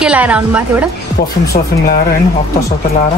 के लाएर आउनु भएको थियो एउटा परफ्युम सफिङ लाएर हैन हप्ता सप्ता लाएर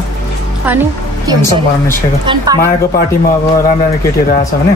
अनि के हुन्छ भन्न निस्केको मायाको पार्टीमा अब राम्रो केटीहरु आछ भने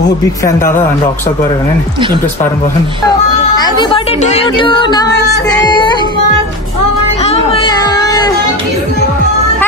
ओहो बिग फ्यान दादा भनेर अक्सर गर्यो भने नि इम्प्रेस पार्नु पर्छ नि happy birthday to you to नमस्ते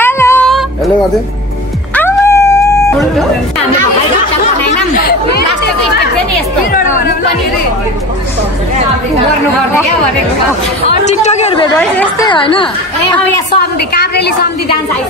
हेलो हेलो गर्दै टिकटकहरु भेट भएछ यस्तै हैन ए अब यहाँ सम्धि काभ्रेली सम्धि डान्स आइछ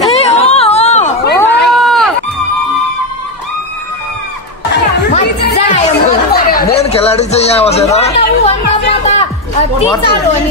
मेन खेलाडी चाहिँ यहाँ बसेर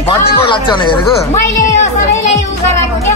भर्तीको लाग्छ भने हेरेको मैले यो सबैलाई उ गराएको के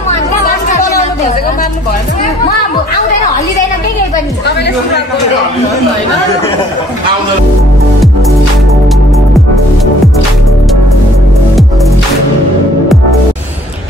म आउँदैन हल्लिँदैन के पनि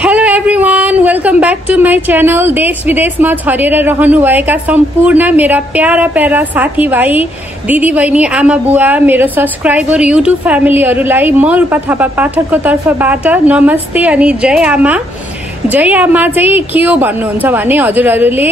hello everyone welcome back to my channel देश विदेशमा छरेर रहनुभएका सम्पूर्ण मेरा प्यारा प्यारा साथीभाइ दिदीबहिनी आमा बुवा मेरो सब्सक्राइबर युट्युब फ्यामिलीहरूलाई म रूपा थापा पाठकको तर्फबाट नमस्ते अनि जय आमा चाहिँ के हो भन्नुहुन्छ भने हजुरहरूले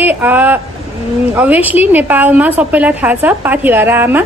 अभियसली नेपालमा सबैलाई थाहा छ पाथिभरा आमा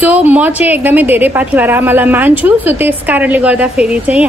सो म चाहिँ एकदमै धेरै पाथिभरा आमालाई मान्छु सो त्यस कारणले गर्दाखेरि चाहिँ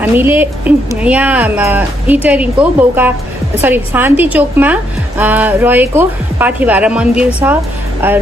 हामीले यहाँ इटरीको शान्ति चोकमा रहेको पाथिभरा मन्दिर छ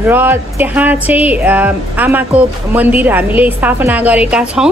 र त्यहाँ चाहिँ आमाको मन्दिर हामीले स्थापना गरेका छौं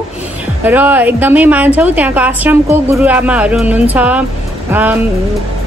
र एकदमै मान्छौं त्यहाँको आश्रमको गुरुआमाहरू हुनुहुन्छ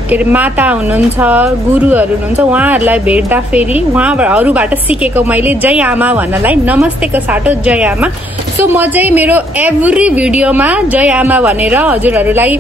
के अरे माता हुनुहुन्छ गुरुहरू हुनुहुन्छ उहाँहरूलाई भेट्दाखेरि उहाँहरूबाट सिकेको मैले जय आमा भन्नलाई नमस्तेको साटो जय आमा सो म चाहिँ मेरो एभ्री भिडियोमा जय आमा भनेर हजुरहरूलाई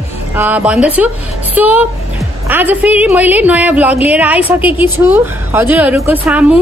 भन्दछु सो आज फेरि मैले नयाँ भ्लग लिएर आइसकेकी छु हजुरहरूको सामु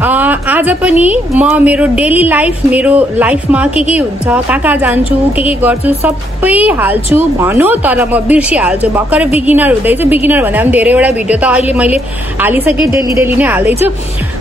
आज पनि म मेरो डेली मेरो लाइफमा के हुन्छ कहाँ जान्छु के गर्छु सबै हाल्छु भनौँ तर म बिर्सिहाल्छु भर्खर बिगिनर हुँदैछु बिगिनर भन्दा पनि धेरैवटा भिडियो त अहिले मैले हालिसकेँ डेली नै हाल्दैछु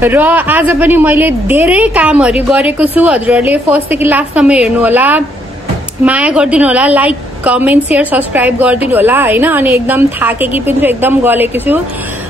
र आज पनि मैले धेरै कामहरू गरेको छु हजुरहरूले फर्स्टदेखि लास्टसम्म हेर्नु होला माया गरिदिनु होला लाइक कमेन्ट सेयर सब्सक्राइब गरिदिनु होला हैन अनि एकदम थाकेकी पनि छु एकदम गलेकी छु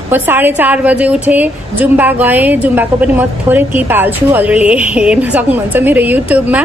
म 4:30 बजे उठे जुम्बा गए जुम्बाको पनि म थोरै क्लिप हाल्छु हजुरले हेर्न सक्नुहुन्छ मेरो युट्युबमा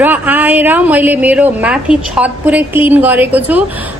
र आएर मैले मेरो माथि छत पुरै क्लिन गरेको छु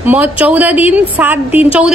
म 14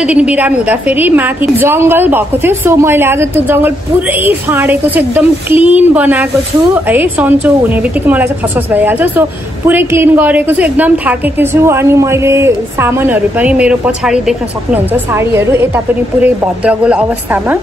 दिन बिरामी हुँदा फेरि माथि जंगल भएको थियो सो मैले आज त्यो जंगल पुरै फाडेको छु एकदम क्लिन बनाएको छु है सन्चो हुनेबित्तिकै मलाई चाहिँ खसखस भइहाल्छ सो पुरै क्लिन गरेको छु एकदम थाकेको छु अनि मैले सामानहरू पनि मेरो पछाडी देख्न सक्नुहुन्छ साडीहरू यता पनि पुरै भद्रगोल अवस्थामा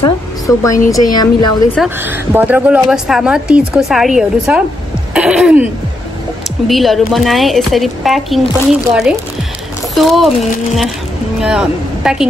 छ सो बहिनी चाहिँ यहाँ मिलाउँदैछ भद्रगोल अवस्थामा तीजको साडीहरू छ बिलहरू बनाए यसरी प्याकिङ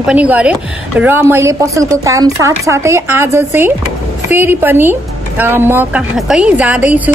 पनि गरे र मैले पसलको काम साथसाथै आज चाहिँ फेरि पनि म कहीँ जाँदैछु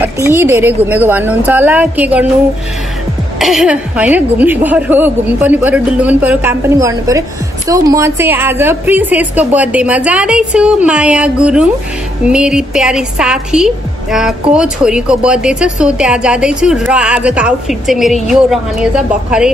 कति धेरै घुमेको भन्नुहुन्छ होला के गर्नु हैन घुम्नु पनि पर्यो डुल्नु पनि पर्यो काम पनि गर्नु पर्यो सो म चाहिँ आज प्रिन्सेसको बर्थडेमा जाँदैछु माया गुरुङ मेरी प्यारी साथी को छोरीको बर्थडे छ सो त्यहाँ जाँदैछु र आजको आउटफिट चाहिँ मेरो यो रहनेछ भर्खरै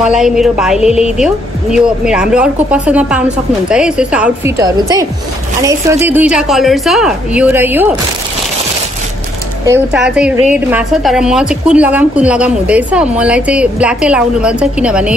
मलाई मेरो भाइले ल्याइदियो यो मेरो हाम्रो अर्को पसलमा पाउन सक्नुहुन्छ है यस्तो आउटफिटहरू चाहिँ अनि यसमा चाहिँ दुईटा कलर छ यो र यो एउटा चाहिँ रेडमा छ तर म चाहिँ कुन लगाम हुँदैछ मलाई चाहिँ ब्ल्याकै लाउनु मन छ किनभने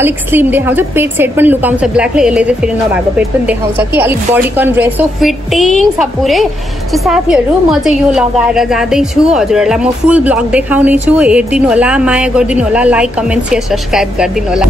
अलिक स्लिम देखाउँछ पेट सेट पनि लुकाउँछ ब्ल्याकले यसले चाहिँ फेरि नभएको पेट पनि देखाउँछ कि अलिक बडीकन ड्रेस हो फिटिङ छ पुरै सो साथीहरू म चाहिँ यो लगाएर जाँदैछु हजुरहरूलाई म फुल ब्लग देखाउने छु हेरिदिनु होला माया गरिदिनु होला लाइक कमेन्ट सेयर सब्सक्राइब गरिदिनु होला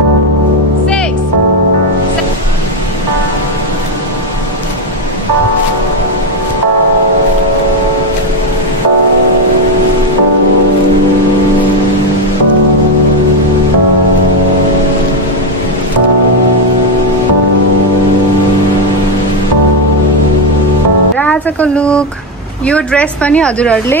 आजको लुक यो ड्रेस पनि हजुरहरूले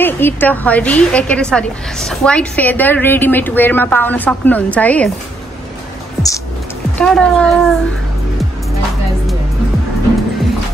व्हाइट फेदर रेडीमेड वेयरमा पाउन सक्नुहुन्छ है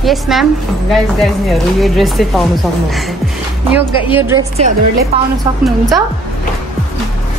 यस म्याम गाइजनीहरू यो ड्रेस चाहिँ पाउन सक्नुहुन्छ। यो ड्रेस चाहिँ हजुरहरूले पाउन सक्नुहुन्छ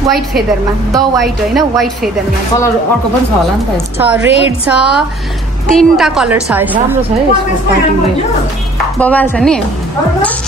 व्हाइट फेदरमा, द व्हाइट होइन, व्हाइट फेदरमा। कलर अर्को पनि छ होला नि त? छ, रेड छ, 3टा कलर छ। राम्रो छ है यसको पार्टी वेयर, बबाल छ नि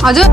हजुर।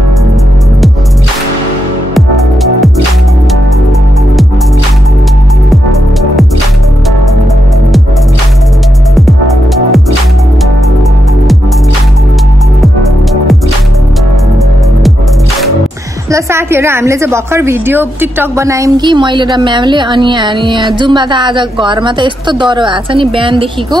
ल साथीहरू, हामीले चाहिँ भर्खर भिडियो टिकटक बनायौँ कि मैले र म्यामले। अनि जुम्बा त आज घरमा त यस्तो डह्रो भएको छ नि बिहानदेखिको।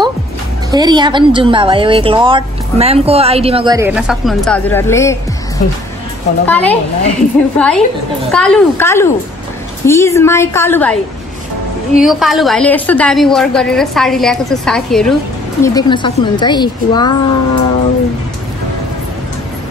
फेरि यहाँ पनि जुम्बा भयो एक लट। म्यामको आइडीमा गएर हेर्न सक्नुहुन्छ हजुरहरूले। काले भाइ, कालु कालु, हि इज माई कालु भाइ। यो कालु भाइले यस्तो दामी वर्क गरेर साडी ल्याएको छ साथीहरू, यो देख्न सक्नुहुन्छ है। वाउ,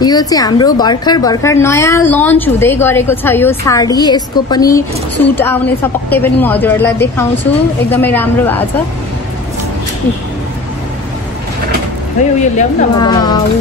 यो चाहिँ हाम्रो भर्खर नयाँ लन्च हुँदै गरेको छ यो साडी। यसको पनि सुट आउनेछ, पक्कै पनि म हजुरहरूलाई देखाउँछु। एकदमै राम्रो भएको छ।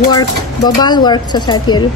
वर्क बबाल वर्क छ साथीहरू।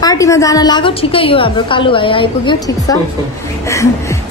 पार्टीमा जान लाग्यो ठिकै, यो हाम्रो कालु भाइ आइपुग्यो। ठिक छ,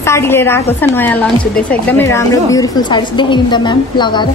साडी लिएर आएको छ, नयाँ लन्च हुँदैछ। एकदमै राम्रो ब्युटिफुल साडी छ। देखाइदिनु त म्याम लगाएर।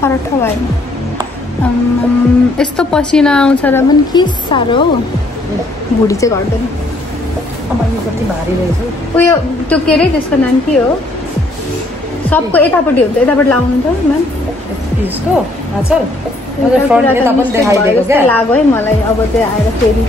परठा भाइ यस्तो पसिना आउँछ र पनि के साह्रो हो। भुँडी चाहिँ घट्दैन। कति भारी रहेछ उयो त्यो के अरे त्यसको नाम के हो? सबको यतापट्टि हुन्छ, यतापट्टि लाउनु त म्याम। यसको आचल लाग्यो है मलाई। अब चाहिँ आएर फेरि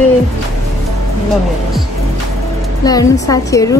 ए ल हेर्नु साथीहरू,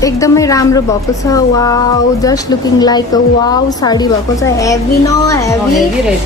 एकदमै राम्रो भएको छ। Wow, just looking like a wow sari भएको छ। हेभी न हेभी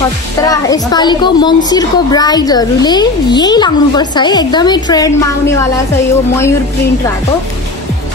खतरा। यसपालिको मङ्सिरको ब्राइडहरूले यही लाउनुपर्छ है, एकदमै ट्रेन्डमा आउनेवाला छ यो मयूर प्रिन्ट भएको।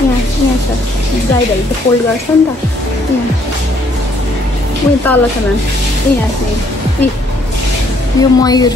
यहाँ छ, ब्राइडहरू त फोल्ड गर्छ नि त। यहाँ उयो तल छ म्याम, यहाँ छ यो मयूर।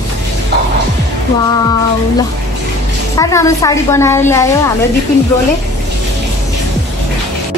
वाउ, ल साह्रै राम्रो साडी बनाएर ल्यायो हाम्रो दिपिन ब्रोले।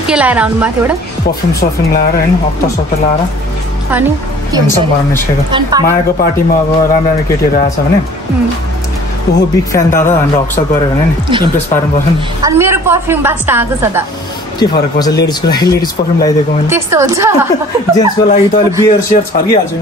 के लाएर आउनु भएको थियो? एउटा पर्फ्युम सर्फ्युम लाएर होइन, अत्तर सत्तर लाएर अनि भएर निस्केको। मायाको पार्टीमा अब राम्रो केटीहरू आएछ भने ओहो बिग फ्यान दादा भनेर हक्सप गऱ्यो भने नि इम्प्रेस पार्नु पर्छ नि। अनि मेरो पर्फ्युम बास्न आएको छ त, के फरक पर्छ? लेडिजको लागि लेडिज पर्फ्युम लगाइदिएको मैले। त्यस्तो हुन्छ? जेन्ट्सको लागि त अहिले बियर सेयर छर्किहाल्छु।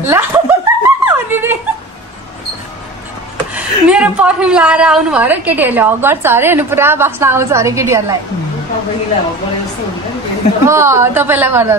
मेरो पर्फ्युम लाएर आउनु भयो र केटीहरूले हक गर्छ अरे, अनि पुरा बास्न आउँछ अरे केटीहरूलाई। तपाईँलाई गर्दा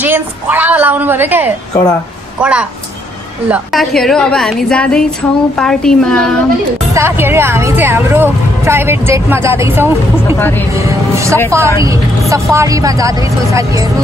जेन्ट्स कडा लाउनु पर्यो क्या, कडा कडा। ल साथीहरू, अब हामी जाँदैछौँ पार्टीमा। साथीहरू, हामी चाहिँ हाम्रो प्राइभेट जेटमा जाँदैछौँ, सफारीमा जाँदैछौँ साथीहरू।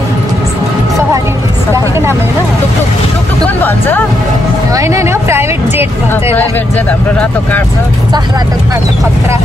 सफारी गाडीको नाम होइन, टुकटुक पनि भन्छ होइन होइन, प्राइभेट जेट भन्छ। प्राइभेट जेट हाम्रो रातो कार छ, रातो कार छ, खतरा।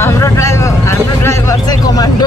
हाम्रो ड्राइभर चाहिँ कमान्डो।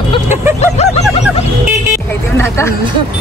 खाइदिउँ न त,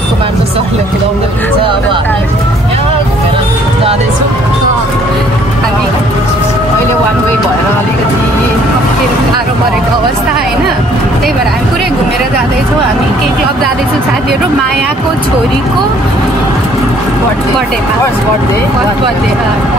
कमान्डो सबले खुलाउँदै हुन्छ। अब हामी यहाँ घुमेर जाँदैछौँ। हामी अहिले वान वे भएर अलिकति गाह्रो परेको अवस्था होइन, त्यही भएर हामी पुरै घुमेर जाँदैछौँ। हामी के क्लब जाँदैछौँ साथीहरू, मायाको छोरीको बर्थडेमा, फर्स्ट बर्थडे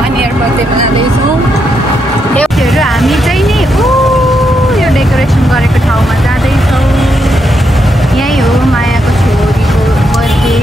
1 इयर बर्थडेमा जाँदैछौँ। त्योहरू हामी चाहिँ नि यो डेकोरेसन गरेको ठाउँमा जाँदैछौँ। यहीँ हो मायाको छोरीको बर्थडे।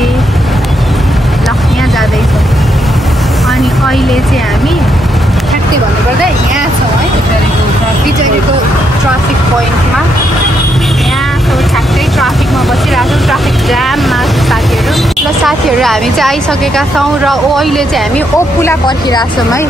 ल यहाँ जाँदैछौँ। अनि अहिले चाहिँ हामी ठ्याक्कै भन्नुपर्दा यहाँ छौँ है, बिचरीको ट्राफिक पोइन्टमा। यहाँ छौँ, ठ्याक्कै ट्राफिकमा बसिरहेको छौँ, ट्राफिक जाममा साथीहरू। ल साथीहरू, हामी चाहिँ आइसकेका छौँ र अहिले चाहिँ हामी ओपुलाई पर्खिरहेको छौँ है,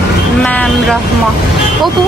म्याम र म। ओपु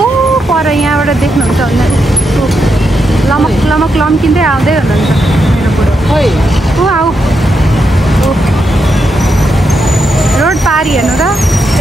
पर यहाँबाट देख्नुहुन्छ भने लमक लमक लम्किँदै आउँदै हुनुहुन्छ मेरो बुढो। आऊ रोड पारी हेर्नु त,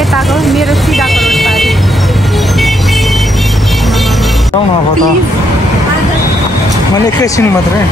यताको मेरो सिधाको रोड पारी। मैले एकैछिन मात्रै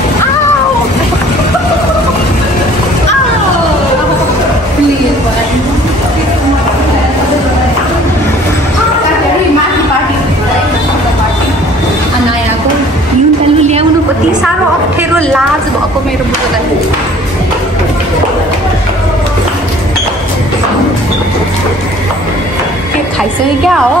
सो ये क्या हो?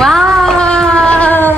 वाव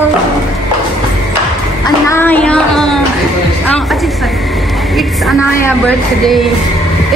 अनाया अच्छा सर इट्स अनाया बर्थडे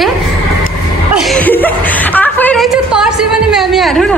ए आफै रहेछ पर्सि पनि म्यामी हेर्नु न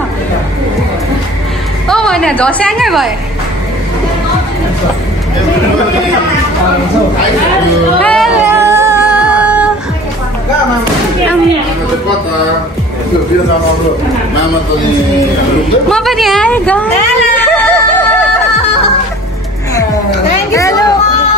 ओ भने झस्याङै भए म पनि आएँ hello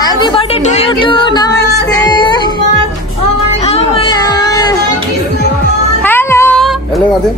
happy birthday to you to नमस्ते हेलो हेलो गर्दै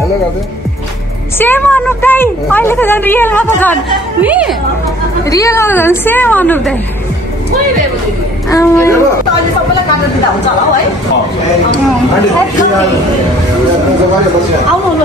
हेलो गर्दै सेम अनुप दाई अहिले त झन् रियलमा त झन् नि रियलमा त झन् सेम अनुप दाई सबैलाई काटेर दिँदा हुन्छ होला है आउनु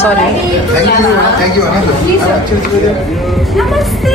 सरी थ्याङ्क यू नमस्ते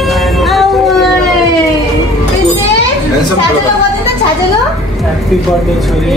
ह्याप्पी बर्थडे छोरी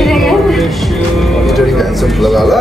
ह्यान्डसम लगा होला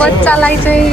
बच्चालाई चाहिँ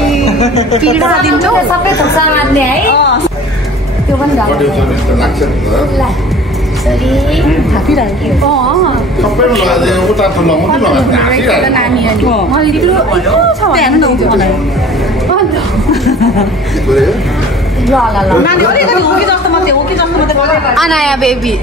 पीडा दिन्छौ सबै खुसा मान्ने है त्यो पनि अनाया बेबी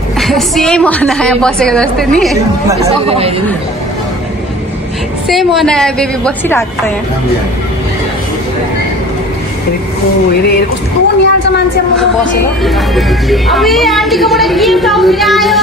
सेम अनाया बसेको जस्तै नि सेम अनाया बेबी बसिरहेको छ यहाँ कस्तो निहाल्छ मान्छे म बसेर अबे आन्टीकोबाट गिफ्ट आयो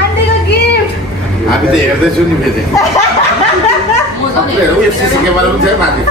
आन्टीको गिफ्ट हामी त हेर्दैछु नि फेरि सिसी क्यामेरा पनि थियो माथि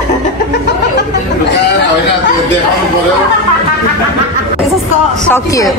होइन देखाउनु पर्यो सकियो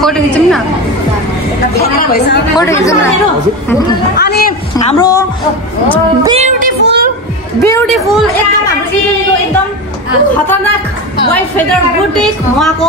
फोटो खिचौँ न फोटो खिचौँ न अनि हाम्रो ब्युटिफुल एकदम हाम्रो इटलीको एकदम खतरनाक व्हाइट फेदर बुटिक उहाँको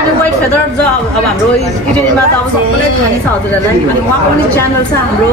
अनि व्हाइट फेदर जो अब हाम्रो इटलीमा त अब सबैले थाहा छ हजुरहरूलाई अनि उहाँको पनि च्यानल छ हाम्रो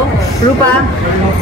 रूपा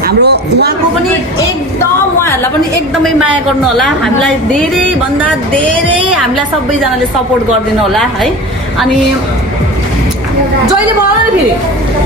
हाम्रो उहाँको पनि एकदम उहाँहरूलाई पनि एकदमै माया गर्नु होला हामीलाई धेरैभन्दा धेरै हामीलाई सबैजनाले सपोर्ट गरिदिनु होला है अनि जहिले बनाउने फेरि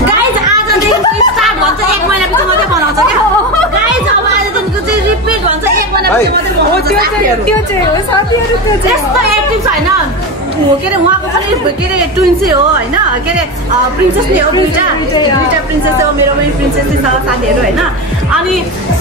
गाइज आजदेखि स्टार्ट भन्छ 1 महिनापछि मात्रै बनाउँछ क्या गाइज अब आजदेखिको चाहिँ रिपिट भन्छ 1 महिनापछि मात्रै बनाउँछ त्यो चाहिँ हो साथीहरू त्यो चाहिँ त्यस्तो एक्टिभ छैन के अरे उहाँको पनि के अरे ट्विन्सै हो होइन के अरे प्रिन्सेस नै हो दुईटा प्रिन्सेस हो मेरो पनि प्रिन्सेस नै छ साथीहरू होइन अनि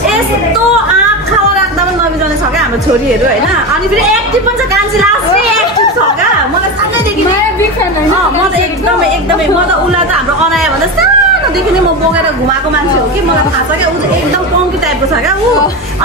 यस्तो आँखामा राख्दा पनि नबिजाउने छ क्या हाम्रो छोरीहरू होइन अनि फेरि एक्टिभ पनि छ कान्छी लास्टै एक्टिभ छ क्या मलाई सानैदेखि म त एकदमै म त उसलाई त हाम्रो अनाया भन्दा सानोदेखि नै म बोकेर घुमाएको मान्छे हो कि मलाई थाहा छ क्या ऊ चाहिँ एकदम पङ्की टाइपको छ क्या ऊ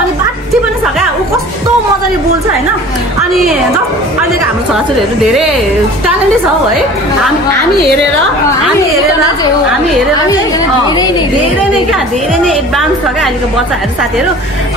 अनि बाठी पनि छ क्या ऊ कस्तो मजाले बोल्छ होइन अनि अहिलेको हाम्रो छोराछोरीहरू धेरै ट्यालेन्टै छ है हामी हेरेर धेरै नै क्या धेरै नै एडभान्स छ क्या अहिलेको बच्चाहरू साथीहरू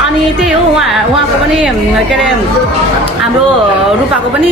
अनि त्यही हो उहाँको पनि के अरे हाम्रो रूपाको पनि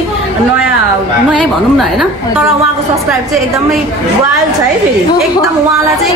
नयाँ भनौँ न होइन तर उहाँको सब्सक्राइब चाहिँ एकदमै वाइल्ड छ है फेरि एकदम उहाँलाई चाहिँ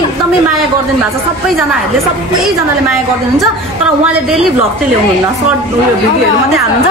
एकदमै माया गरिदिनु भएको छ सबैजनाले माया गरिदिनुहुन्छ तर उहाँले डेली भ्लग चाहिँ ल्याउनुहुन्न सर्ट उयो भिडियोहरू मात्रै हाल्नुहुन्छ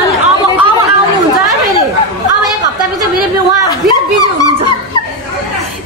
अनि अब आउनुहुन्छ है फेरि अब 1 हप्तापछि फेरि उहाँ बिजी हुनुहुन्छ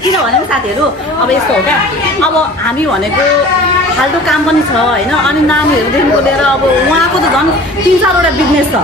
किनभने साथीहरू अब यस्तो हो क्या अब हामी भनेको फाल्टो काम पनि छ होइन अनि नानीहरूदेखिको लिएर अब उहाँको त झन् 3-4वटा बिजनेस छ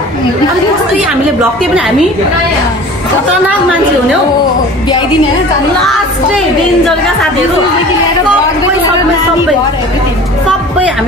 अनि कसरी हामीले भ्लग दिए पनि हामी खतरनाक मान्छे हुने हो भ्याइदिने होइन लास्ट चाहिँ डेन्जर क्या साथीहरू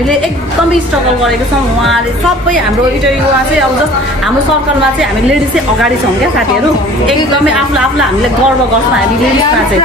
हामीले एकदमै स्ट्रगल गरेको छौँ उहाँले सबै हाम्रो इन्टरभ्यूमा चाहिँ अब जस्ट हाम्रो सर्कलमा चाहिँ हामी लेडिज चाहिँ अगाडि छौँ क्या साथीहरू एकदमै आफूलाई हामीले गर्व गर्छौँ हामी लेडिजमा चाहिँ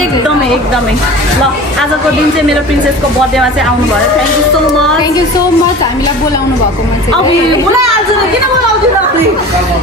एकदमै एकदमै ल आजको दिन चाहिँ मेरो प्रिन्सेसको बर्थडेमा चाहिँ आउनु भयो थ्याङ्क यू सो मच हामीलाई बोलाउनु भएकोमा चाहिँ अब बोलाइहाल्छु नि किन बोलाउँदिनँ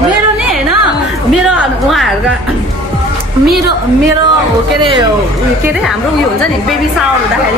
मेरो नि होइन मेरो उहाँहरूका मेरो के अरे हाम्रो उयो हुन्छ नि बेबी सावर हुँदाखेरि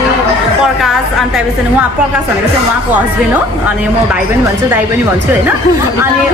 प्रकाश अनि त्यसपछि उहाँ प्रकाश भनेको चाहिँ उहाँको हस्बेन्ड हो अनि म भाइ पनि भन्छु दाइ पनि भन्छु होइन अनि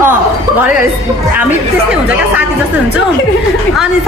घरिघरि हामी त्यस्तै हुन्छ क्या साथी जस्तै हुन्छौँ अनि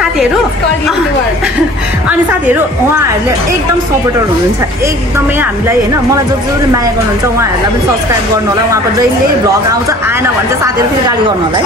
साथीहरू उहाँहरूले एकदम सपोर्टर हुनुहुन्छ एकदमै हामीलाई होइन मलाई जसले माया गर्नुहुन्छ उहाँहरूलाई पनि सब्सक्राइब गर्नु होला उहाँको जहिले भ्लग आउँछ आएन भने चाहिँ साथीहरू फेरि गाडी गर्नु होला है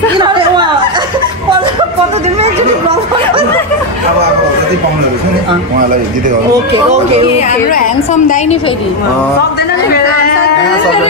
किनभने उहाँ 15 दिनमा एकचोटि ओके हाम्रो ह्यान्डसम दाइ नि फेरि सक्दैन नि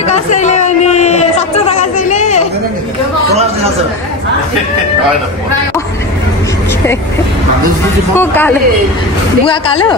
कसैले अनि सक्छ त कसैले को कालो बुवा कालो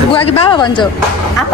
बुवा कि बाबा भन्छौ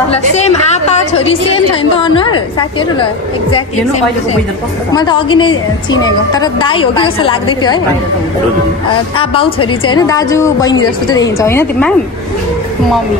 ल सेम आपा छोरी सेम छ नि त अनुहार साथीहरू ल एक्ज्याक्टली म त अघि नै चिनेको तर दाइ हो कि जस्तो लाग्दै थियो है बाउ छोरी चाहिँ होइन दाजु बहिनी जस्तो चाहिँ देखिन्छ होइन त्यो म्याम मम्मी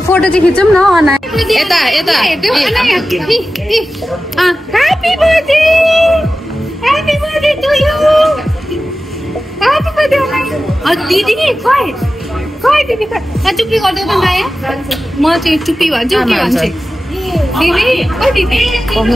फोटो चाहिँ खिचौँ न अना यता happy birthday happy birthday to you happy birthday दिदी नि खोइ दिदी चुप्पी गरिदेऊ त दाइ म चाहिँ चुप्पी भन्छु के भन्छ दिदी ओ दिदी ल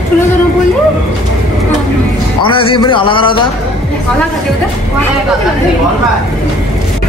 ठुलो जन बोल्यो अनाजी पनि हल्ला गर त हल्ला गर्यो त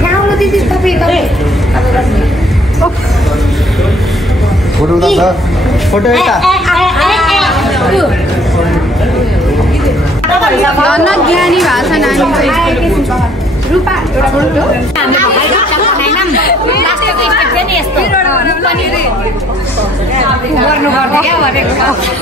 यहाँ दिदी तपाईँ फोटो उता छ फोटो यता धन्न ज्ञानी भाषा नानी रूपा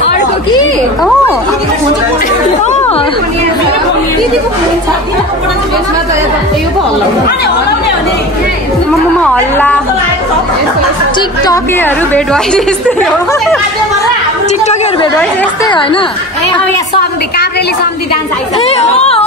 अर्को कि हल्ला टिकटकेहरू भेट भए यस्तै हो टिकटकेहरू भेट भए यस्तै होइन काभ्रेले सम्धि डान्स आइसक्यो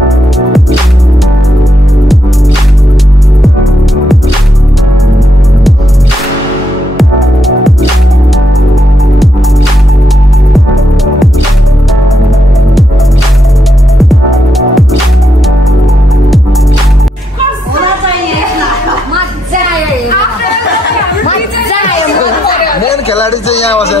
खेलाडी चाहिँ यहाँ बसेर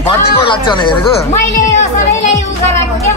भर्तीको लाग्छ भने हेरेको मैले सबैलाई उ गराएको के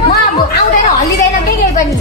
म आउँदैन हल्लिँदैन के पनि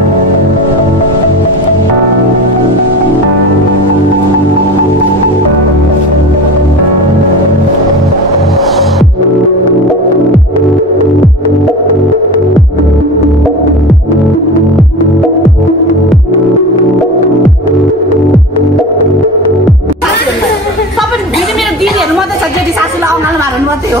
मात्रै छ जेठी सासूलाई अँगालो मार्नु मात्रै हो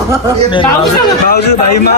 भाउजू भाइमा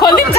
खोलिन्छ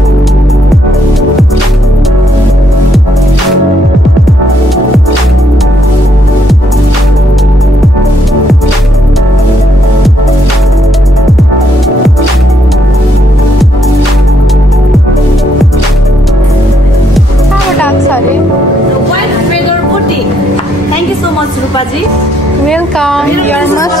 Welcome. You're most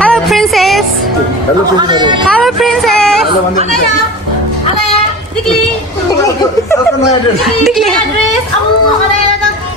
Hello, princess. Hello, princess. Hello, princess. Anaya, Dikli. Dress.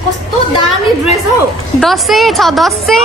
कस्तो दामी ड्रेस हो दसैँ छ दसैँ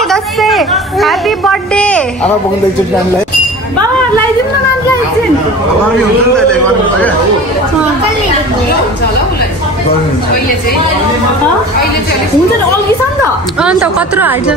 ह्यापी बर्थडे आमा बोक्दै एकचोटि नानीलाई बाबा ल्याइदिनु न नानीलाई एकछिन अगाडि हुन्छ नि त गर्नु छ के हुन्छ नि अल्किछ नि त अन्त कत्रो हाल्छ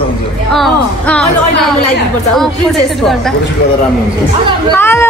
अहिले ल्याइदिनु पर्छ प्रिन्सेसको गर्दा राम्रो हुन्छ हेलो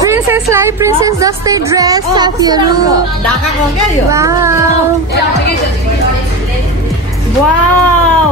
प्रिन्सेसलाई प्रिन्सेस जस्तै ड्रेस साथीहरू ढाकाको क्या यो वाउ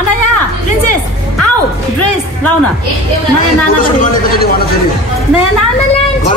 अनया प्रिन्सेस आऊ ड्रेस लाउन नयाँ नाना नयाँ नाना ल्याउँछु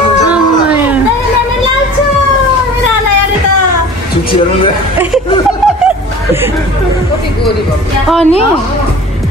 अनि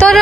तर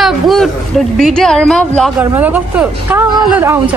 भिडियोहरूमा भ्लगहरूमा त कस्तो कालो आउँछ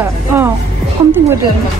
कम्ती भिडियोहरूमा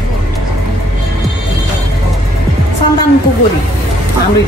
सन्तानको गोरी हाम्रो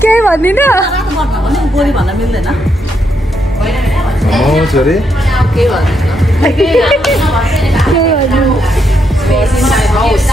केही भन्दिन गोरी भन्न मिल्दैन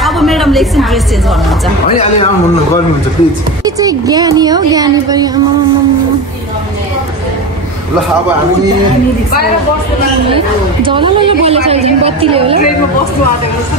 अब म्याडमले एकछिन ड्रेस चेन्ज गर्नुहुन्छ चाहिँ ज्ञानी हो ज्ञानी पनि ल अब हामी झललले बोलेछ बत्तीले होला बस्नु आँटेको जस्तो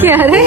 के अरे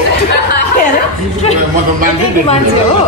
मान्छे हो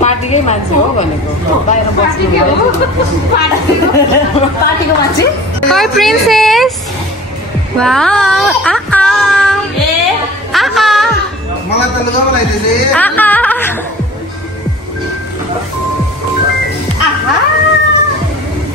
पार्टीकै मान्छे हो भनेको बाहिर बस्नु पार्टीको मान्छे हाय प्रिन्सेस वाउ मलाई त लगाउलाई दिले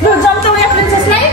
जम्तो यहाँ प्रिन्सेसलाई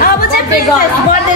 अब चाहिँ बर्थडे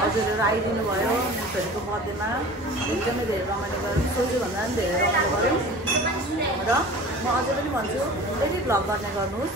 हजुरहरू आइदिनु भयो मिसहरूको बर्थडेमा एकदमै धेरै रमाइलो गऱ्यौँ सोच्नुभन्दा पनि धेरै रमाइलो गऱ्यौँ र म अझै पनि भन्छु फेरि भ्लग गर्ने गर्नुहोस्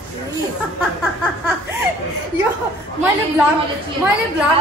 यो मैले भ्लग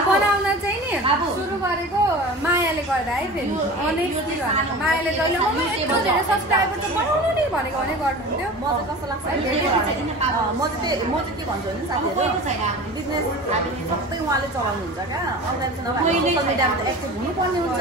बनाउन चाहिँ नि सुरु गरेको मायाले गर्दा है फेरि अनेस्टली भनेको मायाले जहिले यत्रो धेरै सब्सक्राइबर त बनाउनु नि भनेको भने गर्नुहुन्थ्यो म चाहिँ कस्तो लाग्छ म चाहिँ के भन्छु भने साथीहरू बिजनेस सबै उहाँले चलाउनुहुन्छ क्या अनलाइन नभए सोसियल मिडियामा त एक्टिभ हुनुपर्ने हुन्छ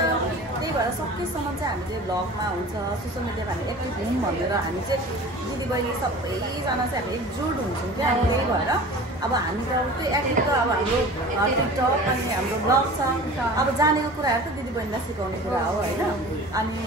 त्यही भएर सकेसम्म चाहिँ हामी चाहिँ भ्लगमा हुन्छ सोसियल मिडियामा हामी एक्टिभ हुँ भनेर हामी चाहिँ दिदीबहिनी सबैजना चाहिँ हामी एकजुट हुन्छौँ क्या त्यही भएर अब हामी त त्यो एक्टिभ त अब हाम्रो टिकटक अनि हाम्रो ब्लग छ अब जानेको कुराहरू त दिदीबहिनीलाई सिकाउने कुरा हो होइन अनि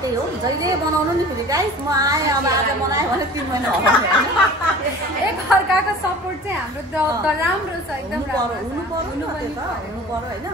त्यही हो जहिले बनाउनु नि फेरि गाइस म आएँ अब आज बनाएँ भने 3 महिना हो एकअर्काको सपोर्ट चाहिँ हाम्रो राम्रो छ एकदम हुनु पर्यो होइन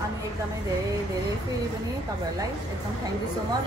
अनि एकदमै धेरै धेरै फेरि पनि तपाईँहरूलाई एकदम थ्याङ्क यू सो मच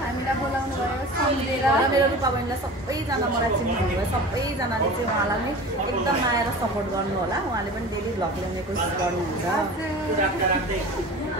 हामीलाई बोलाउनु भयो सम्झेर मेरो रूपा बहिनीलाई सबैजना मलाई चिन्नुहुन्छ सबैजनाले चाहिँ उहाँलाई नै एकदम माया र सपोर्ट गर्नु होला उहाँले पनि डेली भ्लग ल्याउने कोसिस गर्नुहुन्छ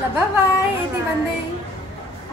ल बाई यति भन्दै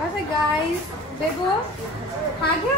Okay guys, बेबो खाग्यो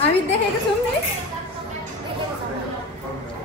हामी देखेको छौँ नि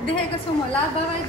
देखेको छौँ होला बाई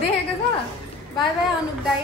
देखेको छ बाई बाई अनुप दाई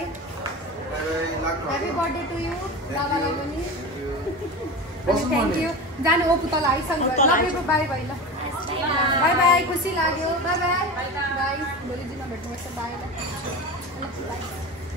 ह्यापी बर्थडे टु यु लाभालाई पनि थ्याङ्क यू जानु ओपु तल आइसक्नु ल बेबो बाई बाई ल बाई बाई खुसी लाग्यो बाई बाई बाई भोलि दिनमा भेट्नुपर्छ बाई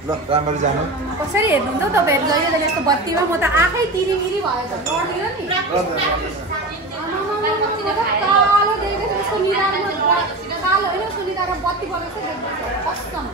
ल राम्ररी जानु कसरी हेर्नुहुन्छ तपाईहरु जहिले जहिले यस्तो बत्तीमा म त आँखै तिरिमिरी भयो त नर्दियो नि कालो देखेको यसको निधारमा कालो होइन यसको निधारमा बत्ती बलेको कसम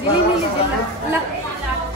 झिलिमिली ल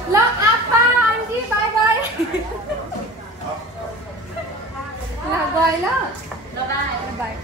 ल आप्पा आन्टी बाई बाई ल गए ल बाई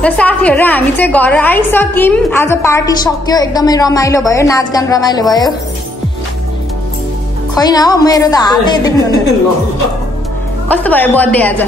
र साथीहरु हामी चाहिँ घर आइसक्यौं आज पार्टी सक्यो एकदमै रमाइलो भयो नाचगान रमाइलो भयो खैन हो मेरो त हातै देख्नुहुन्न कस्तो भयो बर्थडे आज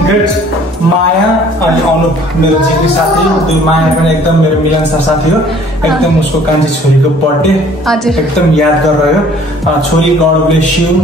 ग्रेट माया अनि अनुप मेरो जिग्री साथी दुई माया पनि एकदम मेरो मिलनसार साथी हो एकदम उसको कान्छी छोरीको बर्थडे एकदम यादगार रह्यो छोरी god bless you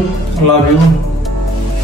love you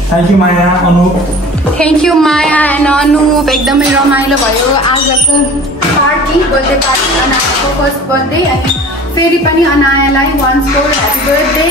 thank you Maya Anup thank you Maya and Anup एकदमै रमाइलो भयो आजको पार्टी बर्थडे पार्टी अनायाको फर्स्ट बर्थडे अनि फेरि पनि अनायालाई वन्स मोर ह्यापी बर्थडे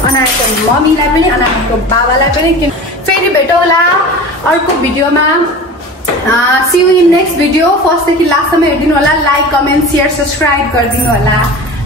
अनायाको मम्मीलाई पनि अनायाको बाबालाई पनि फेरि भेटौँ होला अर्को भिडियोमा see you in next video फर्स्टदेखि लास्टसम्म हेरिदिनु होला लाइक कमेन्ट सेयर सब्सक्राइब गरिदिनु होला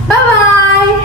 बाई बाई